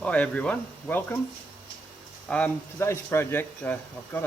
Hi everyone, welcome. Today's project, I've got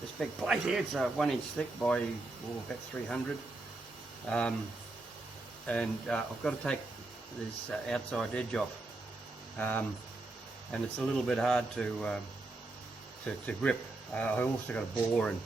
this big plate here. It's 1 inch thick by about 300, and I've got to take this outside edge off, and it's a little bit hard to grip. I also got a bore and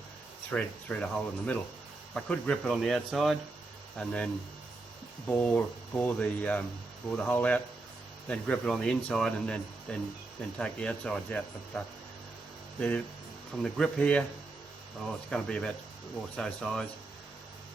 thread a hole in the middle. I could grip it on the outside and then bore the hole out, then grip it on the inside, and then take the outsides out. But from the grip here, it's going to be about so size.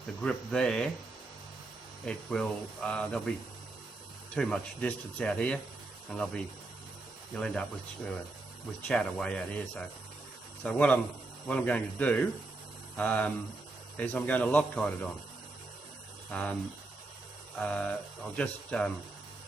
The grip there, it will there'll be too much distance out here, and you'll end up with chatter way out here. So what I'm going to do is I'm going to Loctite it on. I'll just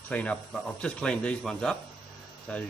clean up. I've just cleaned these ones up, so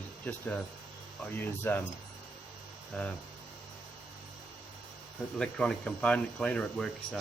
I'll use electronic component cleaner. It works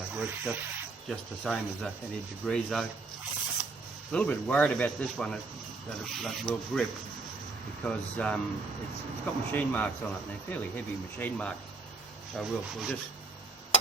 just the same as any Degreezo. A little bit worried about this one that will grip, because it's got machine marks on it, and they're fairly heavy machine marks. So we'll just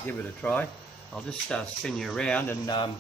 give it a try. I'll just spin you around, and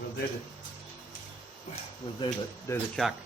we'll do the chuck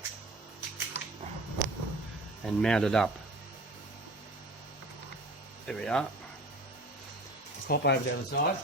and mount it up. There we are. I'll pop over the other side.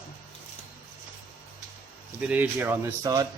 It's a bit easier on this side,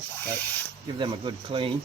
so give them a good clean.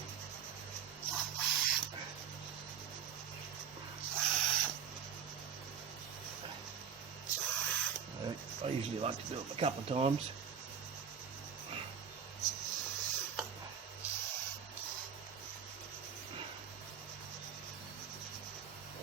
I usually like to do it a couple of times.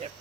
Yep,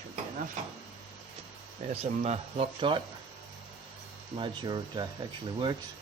should be enough. There's some Loctite. Made sure it actually works.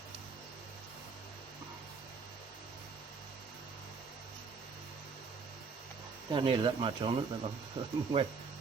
Don't need that much on it, but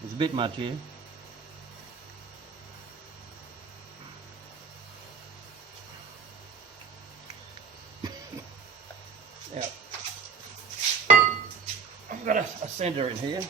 there's a bit much here. Now, I've got a centre in here.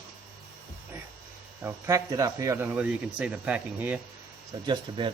I've packed it up here. I don't know whether you can see the packing here. So just to be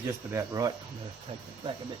just about right. I'm going to take it back a bit.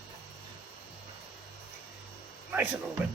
Makes it a little bit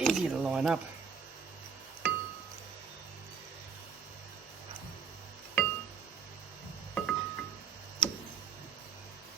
easier to line up.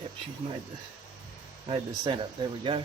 Yep, she's made the centre. There we go.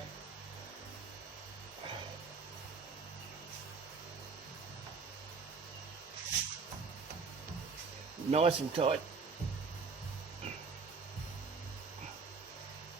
Nice and tight.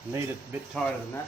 Need it a bit tighter than that.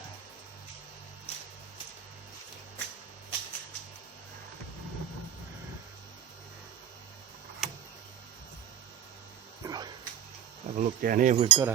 Have a look down here. We've got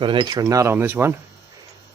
an extra nut on this one,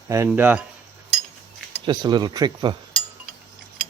and just a little trick for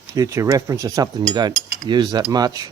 future reference, or something you don't use that much.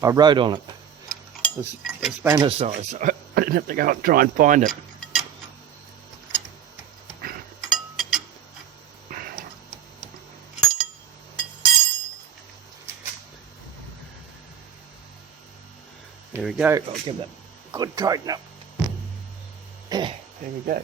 I wrote on it the spanner size, so I didn't have to go and try and find it. There we go. I'll give that a good tighten up. There we go.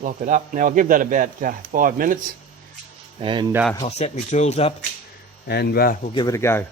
Lock it up. Now I'll give that about 5 minutes, and I'll set my tools up, and we'll give it a go.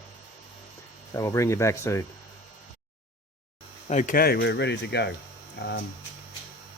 So I'll bring you back soon. Okay, we're ready to go. I've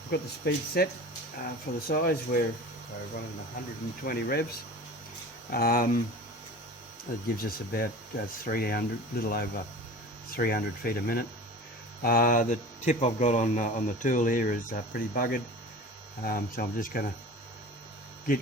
got the speed set for the size. We're running 120 revs. It gives us about 300, little over 300 feet a minute. The tip I've got on the tool here is pretty buggered, so I'm just going to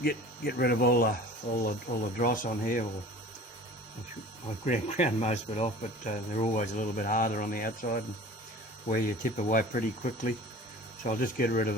get rid of all the dross on here. I've ground most of it off, but they're always a little bit harder on the outside and wear your tip away pretty quickly. So I'll just get rid of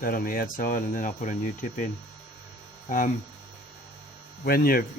that on the outside, and then I'll put a new tip in. If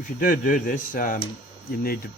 you do this, you need to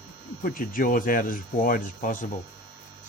put your jaws out as wide as possible,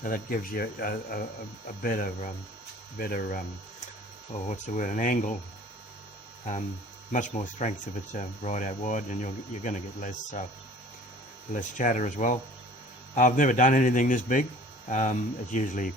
so that gives you a better, an angle much more strength if it's right out wide, and you're going to get less chatter as well. I've never done anything this big. It's usually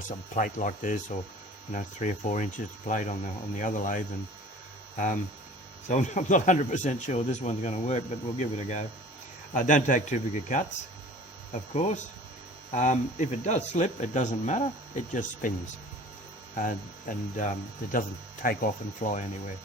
some plate like this, or 3 or 4 inches plate on the other lathe, and so I'm not 100% sure this one's going to work, but we'll give it a go. Don't take too big of cuts, of course. If it does slip, it doesn't matter. It just spins, and it doesn't take off and fly anywhere.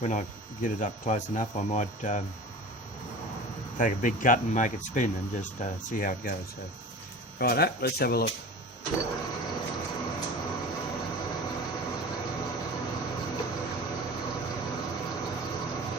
When I get it up close enough, I might take a big cut and make it spin and just see how it goes. So, right, let's have a look.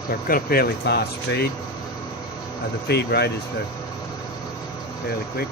So I've got a fairly fast feed. The feed rate is fairly quick.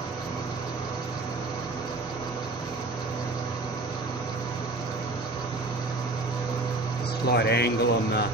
Slight angle on the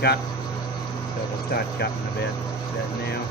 cut, so it'll start cutting about now.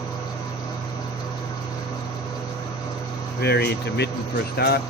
Very intermittent for a start.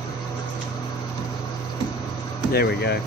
There we go.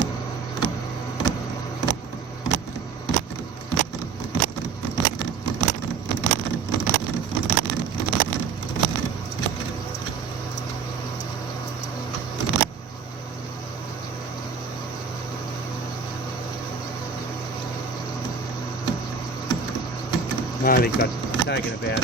I only got taken about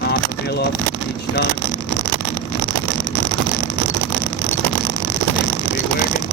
half a mil off each time. Seems to be working.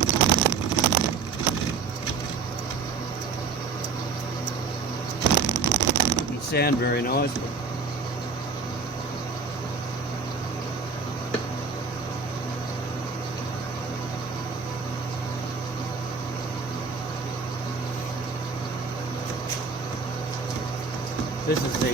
Doesn't sound very nice, but this is the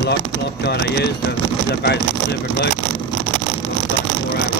Loctite I use, the basic super glue. Loctite 401.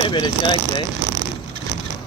A bit of shake there,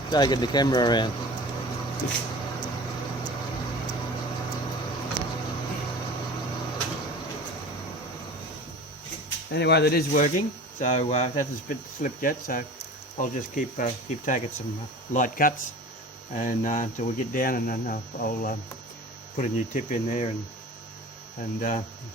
taking the camera around. Anyway, that is working, so that hasn't slipped yet, so I'll just keep taking some light cuts and until we get down, and then I'll put a new tip in there and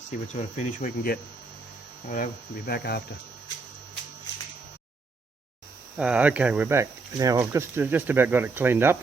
see what sort of finish we can get. Alright, we'll be back after. Okay, we're back. Now I've just about got it cleaned up.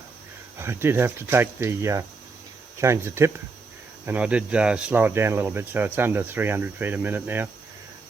I did have to change the tip, and I did slow it down a little bit, so it's under 300 feet a minute now.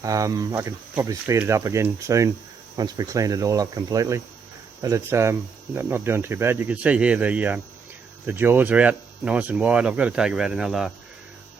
I can probably speed it up again soon once we clean it all up completely, but it's not doing too bad. You can see here the jaws are out nice and wide. I've got to take about another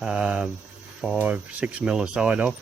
5-6 mil a side off.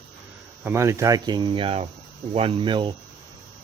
I'm only taking 1 mil.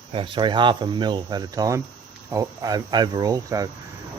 Half a mil at a time overall, so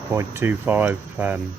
0.25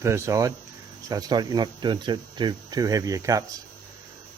per side. So it's not, you're not doing too heavy cuts.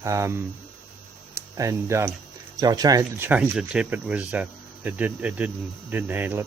So I had to change the tip. It was it didn't handle it.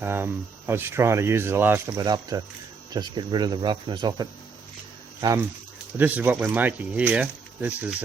I was trying to use the last of it up to just get rid of the roughness off it. But this is what we're making here. This is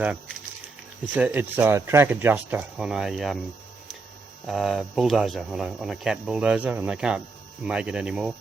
it's a track adjuster on a bulldozer, on a Cat bulldozer, and they can't make it anymore.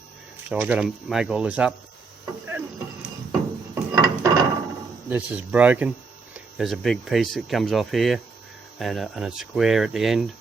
So I've got to make all this up. This is broken. There's a big piece that comes off here, and it's square at the end.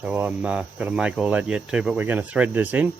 So I'm got to make all that yet too. But we're going to thread this in,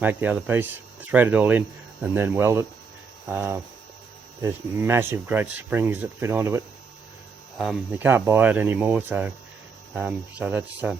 make the other piece, thread it all in, and then weld it. There's massive, great springs that fit onto it. You can't buy it anymore, so that's the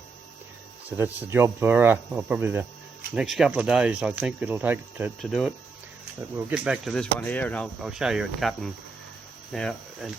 job for well, probably the next couple of days. I think it'll take to do it. But we'll get back to this one here, and I'll show you it cutting now. And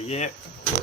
yeah, as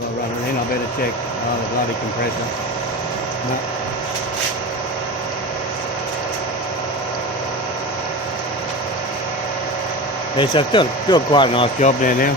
I run it in, I better check. Oh, the bloody compressor. No. Yeah, so it's doing quite a nice job there now.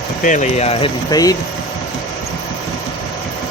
It's a fairly hidden feed.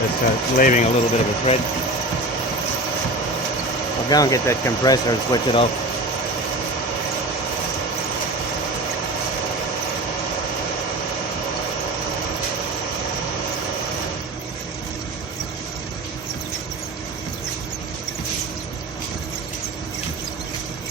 It's leaving a little bit of a thread. I'll go and get that compressor and switch it off.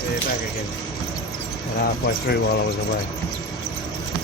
Yeah, back again. Got halfway through while I was away.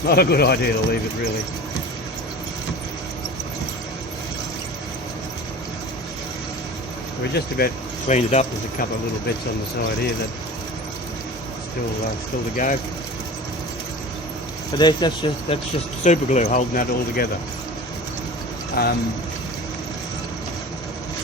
Not a good idea to leave it, really. We just about cleaned it up. There's a couple of little bits on the side here that still to go. But that's just super glue holding that all together.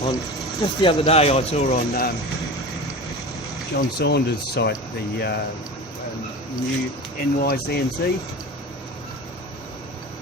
On just the other day, I saw on John Saunders' site the new NYCNC.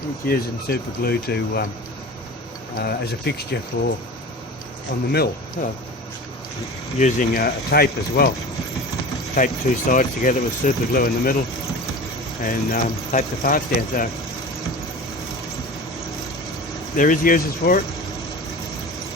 It's using super glue to as a fixture for on the mill, using a tape as well. Tape two sides together with super glue in the middle, and tape the parts down. So there is uses for it.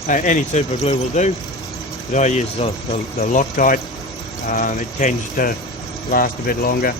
Any super glue will do, but I use the Loctite. It tends to last a bit longer.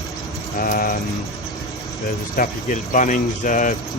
There's the stuff you get at Bunnings.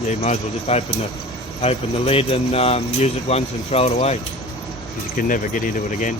You might as well just open the lid and use it once and throw it away, because you can never get into it again.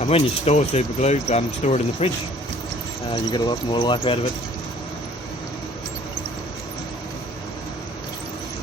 And when you store super glue, store it in the fridge. You get a lot more life out of it.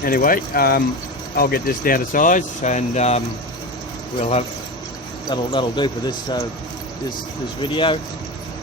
Anyway, I'll get this down to size, and we'll have that'll do for this this video.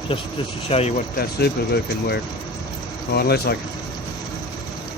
Just to show you what super glue can work. Well, unless I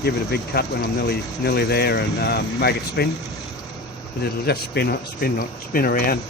give it a big cut when I'm nearly there and make it spin. But it'll just spin around.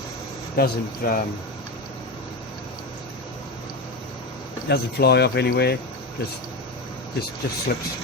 Doesn't fly off anywhere. Just slips,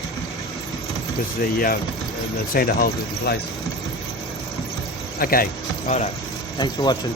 because the centre holds it in place. Okay, righto. Thanks for watching.